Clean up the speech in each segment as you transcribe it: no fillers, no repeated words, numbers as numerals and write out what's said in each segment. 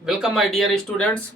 Welcome my dear students.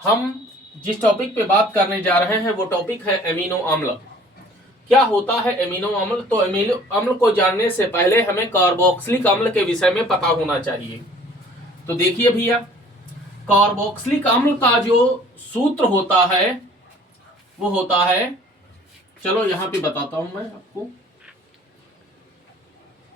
हम जिस topic पे बात करने जा रहे हैं वो टॉपिक है एमिनो अम्ल। क्या होता है एमिनो अम्ल? तो एमिनो अम्ल को जानने से पहले हमें कार्बोक्सिलिक अम्ल के विषय में पता होना चाहिए। तो देखिए भैया, कार्बोक्सिलिक अम्ल का जो सूत्र होता है वो होता है, चलो यहां पे बताता हूं मैं आपको।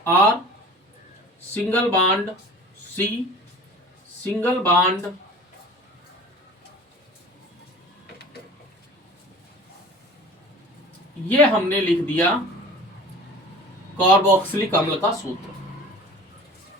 R single bond C single bond ये हमने लिख दिया कार्बोक्सिलिक अम्ल का सूत्र।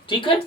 ठीक है,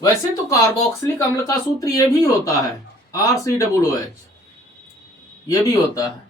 वैसे तो कार्बोक्सिलिक अम्ल का सूत्र ये भी होता है, RCOOH, ये भी होता है।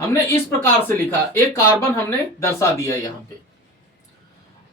हमने इस प्रकार से लिखा, एक कार्बन हमने दर्शा दिया यहां पे।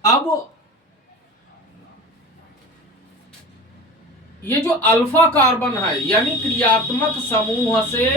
अब ये जो अल्फा कार्बन है यानी क्रियात्मक समूह से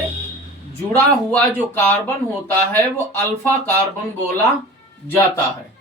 जुड़ा हुआ जो कार्बन होता है वो अल्फा कार्बन बोला जाता है।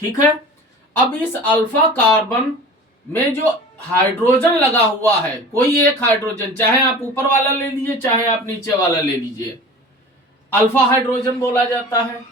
ठीक है, अब इस अल्फा कार्बन में जो हाइड्रोजन लगा हुआ है, कोई एक हाइड्रोजन, चाहे आप ऊपर वाला ले लीजिए चाहे आप नीचे वाला ले लीजिए, अल्फा हाइड्रोजन बोला जाता है।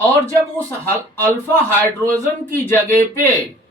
और जब उस अल्फा हाइड्रोजन की जगह पे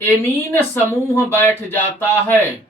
एमीन समूह बैठ जाता है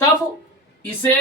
तब इसे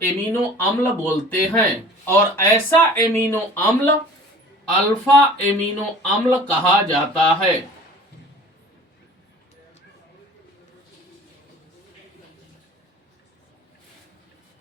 एमिनो अम्ल बोलते हैं, और ऐसा एमिनो अम्ल अल्फा एमिनो अम्ल कहा जाता है।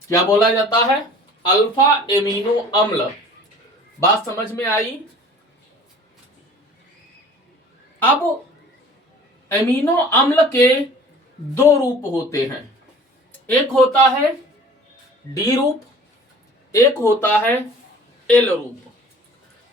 क्या बोला जाता है? अल्फा एमिनो अम्ल। बात समझ में आई? अब एमिनो अम्ल के दो रूप होते हैं, एक होता है डी रूप, एक होता है एल रूप।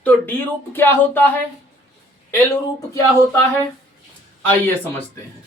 तो डी रूप क्या होता है, एल रूप क्या होता है, आइए समझते हैं।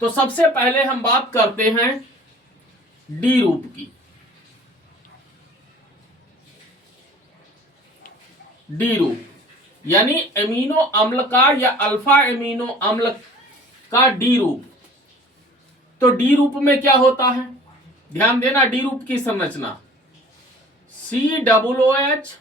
तो सबसे पहले हम बात करते हैं डी रूप की। डी रूप यानी एमिनो अम्ल का या अल्फा एमिनो अम्ल का डी रूप। तो डी रूप में क्या होता है, ध्यान देना डी रूप की संरचना, COOH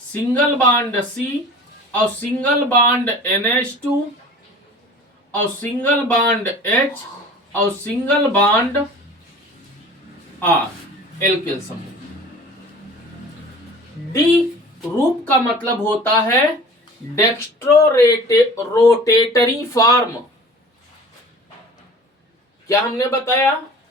सिंगल बॉन्ड C और सिंगल बॉन्ड NH2 और सिंगल बॉन्ड H और सिंगल बॉन्ड R, एल्किल समूह। डी रूप का मतलब होता है डेक्स्ट्रो रोटेटरी फॉर्म। क्या हमने बताया?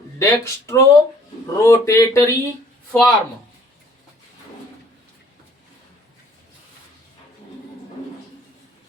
Dextrorotatory form.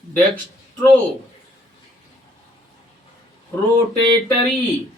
Dextrorotatory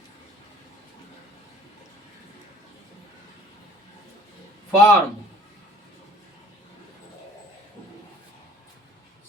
form.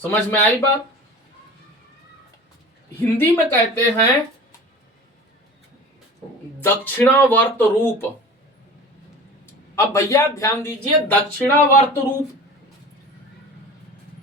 समझ में आई बात? हिंदी में कहते हैं दक्षिणावर्त रूप। अब भैया ध्यान दीजिए, दक्षिणावर्त रूप,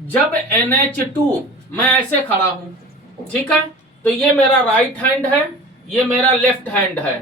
जब NH2, मैं ऐसे खड़ा हूं, ठीक है, तो ये मेरा राइट हैंड है, ये मेरा लेफ्ट हैंड है।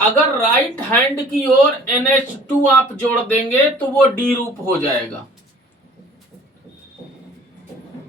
अगर राइट हैंड की ओर NH2 आप जोड़ देंगे तो वो डी रूप हो जाएगा।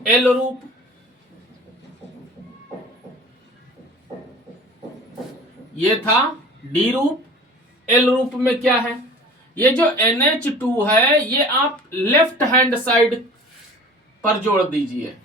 एल रूप, ये था डी रूप। एल रूप में क्या है, ये जो NH2 है ये आप लेफ्ट हैंड साइड पर जोड़ दीजिए।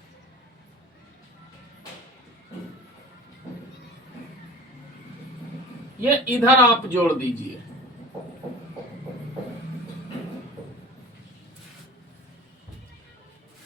ये इधर आप जोड़ दीजिए।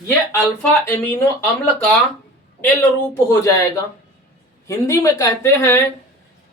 ये अल्फा एमिनो अम्ल का एल रूप हो जाएगा। हिंदी में कहते हैं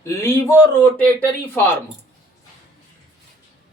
लीवो रोटेटरी फॉर्म।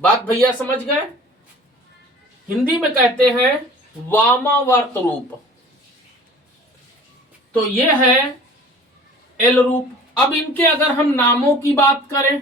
बात भैया समझ गए? हिंदी में कहते हैं वामावर्त रूप। तो ये है एल रूप। अब इनके अगर हम नामों की बात करें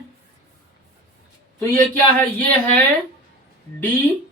तो ये क्या है, ये है डी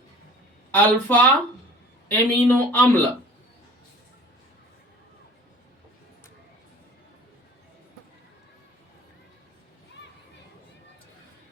अल्फा एमिनो अम्ल,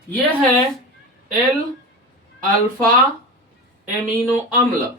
यह है एल अल्फा एमिनो अम्ल।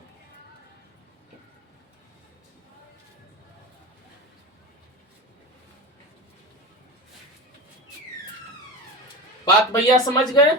बात भैया समझ गए?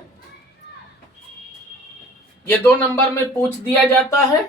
ये 2 नंबर में पूछ दिया जाता है,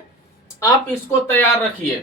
आप इसको तैयार रखिए।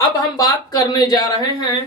अब हम बात करने जा रहे हैं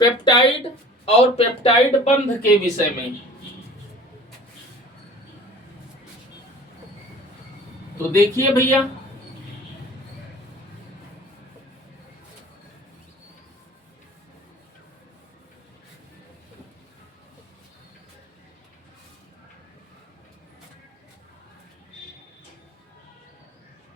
पेप्टाइड और पेप्टाइड बंध के विषय में। तो देखिए भैया,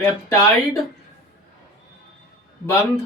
पेप्टाइड बंध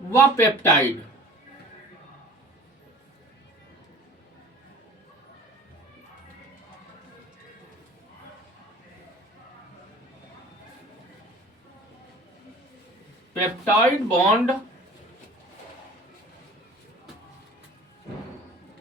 व peptide peptide bond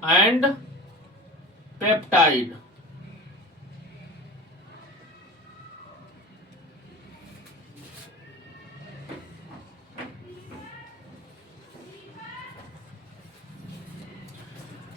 and peptide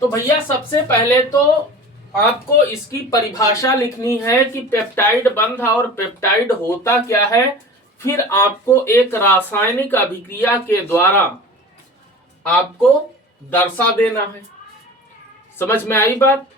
तो भैया सबसे पहले तो आपको इसकी परिभाषा लिखनी है कि पेप्टाइड बंध और पेप्टाइड होता क्या है, फिर आपको एक रासायनिक अभिक्रिया के द्वारा आपको दर्शा देना है। समझ में आई बात?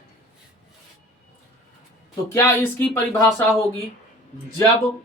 तो क्या इसकी परिभाषा होगी? जब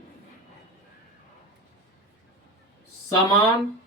समान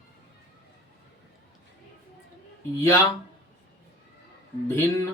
या भिन्न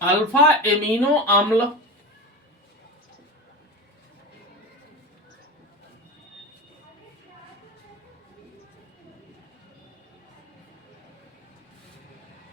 अल्फा एमिनो अम्ल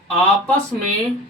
आपस में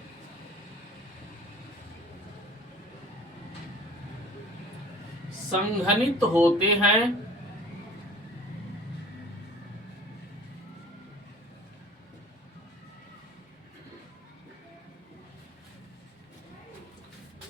संघनित होते हैं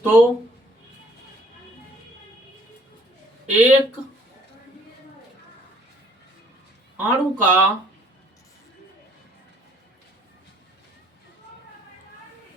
तो एक अणु का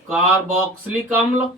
कार्बोक्सिलिक अम्ल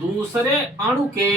दूसरे अणु के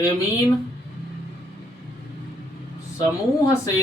एमीन समूह से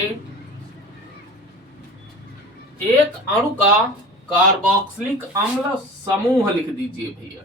एक अणु का कार्बोक्सिलिक अम्ल समूह लिख दीजिए भैया।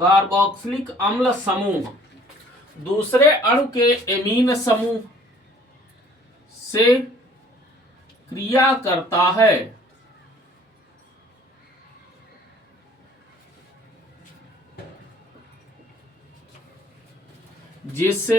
कार्बोक्सिलिक अम्ल समूह दूसरे अणु के एमीन समूह से क्रिया करता है, जिससे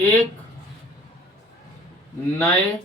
एक नए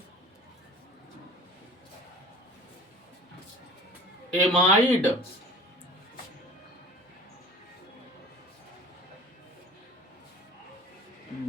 एमाइड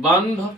बंध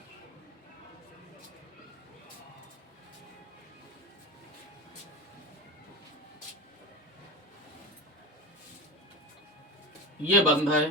ये बंध है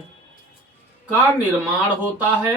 का निर्माण होता है,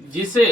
जिसे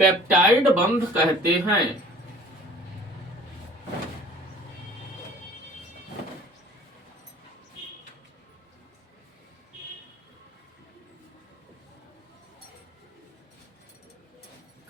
पेप्टाइड बंध कहते हैं।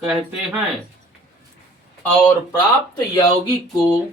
कहते हैं और प्राप्त यौगिक को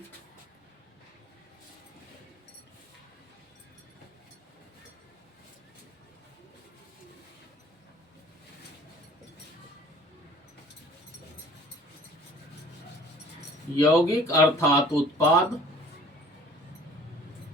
यौगिक अर्थात उत्पाद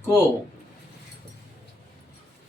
को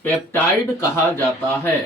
पेप्टाइड कहा जाता है।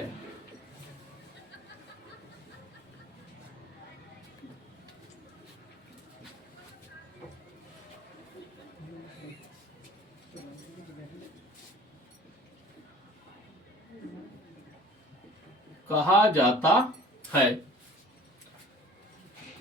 कहा जाता है।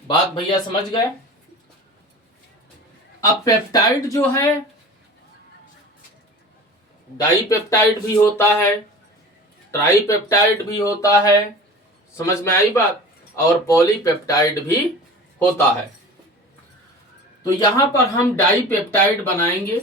बात भैया समझ गए। अब पेप्टाइड जो है, डाइपेप्टाइड भी होता है, ट्राइपेप्टाइड भी होता है, समझ में आई बात, और पॉलीपेप्टाइड भी होता है। तो यहां पर हम डाइपेप्टाइड बनाएंगे।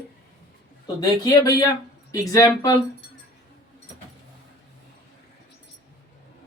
तो देखिए भैया एग्जाम्पल,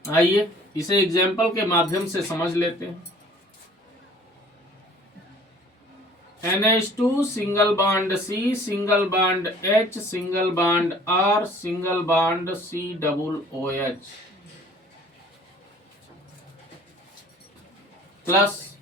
आइए इसे एग्जाम्पल के माध्यम से समझ लेते हैं। NH2 single bond C, single bond H, single bond R, single bond COOH plus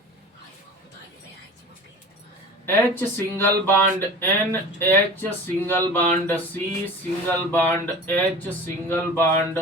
H single bond N, H single bond C, single bond H, single bond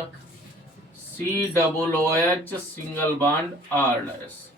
COOH, single bond R'।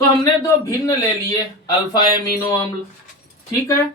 तो हमने दो भिन्न ले लिए alpha amino अम्ल, ठीक है।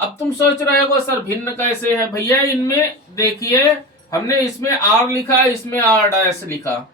अब तुम सोच रहे हो सर भिन्न कैसे है भैया, इनमें देखिए हमने इसमें R लिखा, इसमें R' लिखा।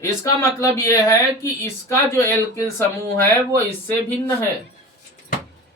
इसका मतलब यह है कि इसका जो एल्किल समूह है वो इससे भिन्न है,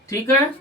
ठीक है।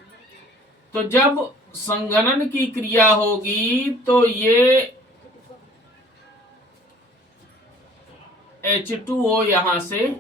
तो जब संघनन की क्रिया होगी तो ये H2O यहां से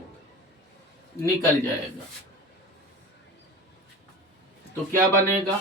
निकल जाएगा। तो क्या बनेगा,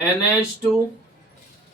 NH2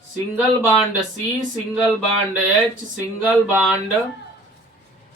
single bond C, single bond H, single bond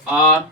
R,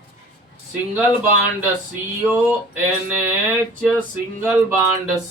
single bond CONH, single bond C,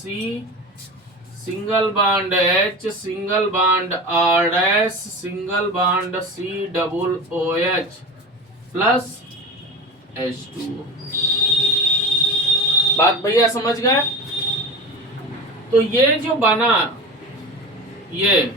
single bond H, single bond R', single bond COOH plus H2O। बात भैया समझ गए। तो ये जो बना ये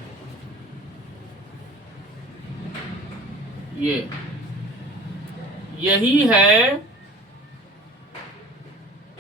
यही है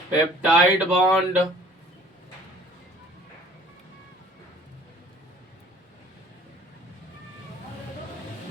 पेप्टाइड बॉन्ड।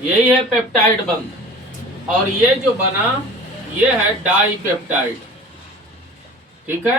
यही है पेप्टाइड बॉन्ड, और ये जो बना ये है डाइपेप्टाइड, ठीक है,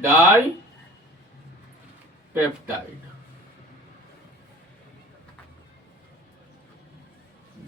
डाइपेप्टाइड।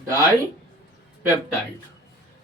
डाइपेप्टाइड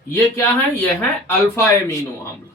ये क्या है, ये है अल्फा एमिनो अम्ल।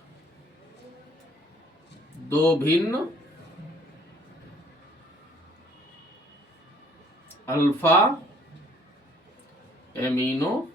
दो भिन्न अल्फा एमिनो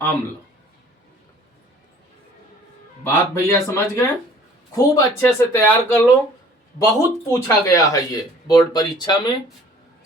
अम्ल। बात भैया समझ गए। खूब अच्छे से तैयार कर लो, बहुत पूछा गया है ये बोर्ड परीक्षा में,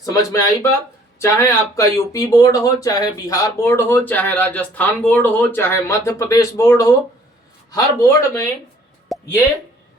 समझ में आई बात। चाहे आपका यूपी बोर्ड हो, चाहे बिहार बोर्ड हो, चाहे राजस्थान बोर्ड हो, चाहे मध्य प्रदेश बोर्ड हो, हर बोर्ड में ये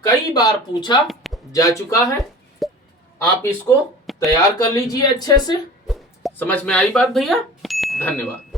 कई बार पूछा जा चुका है। आप इसको तैयार कर लीजिए अच्छे से। समझ में आई बात भैया, धन्यवाद।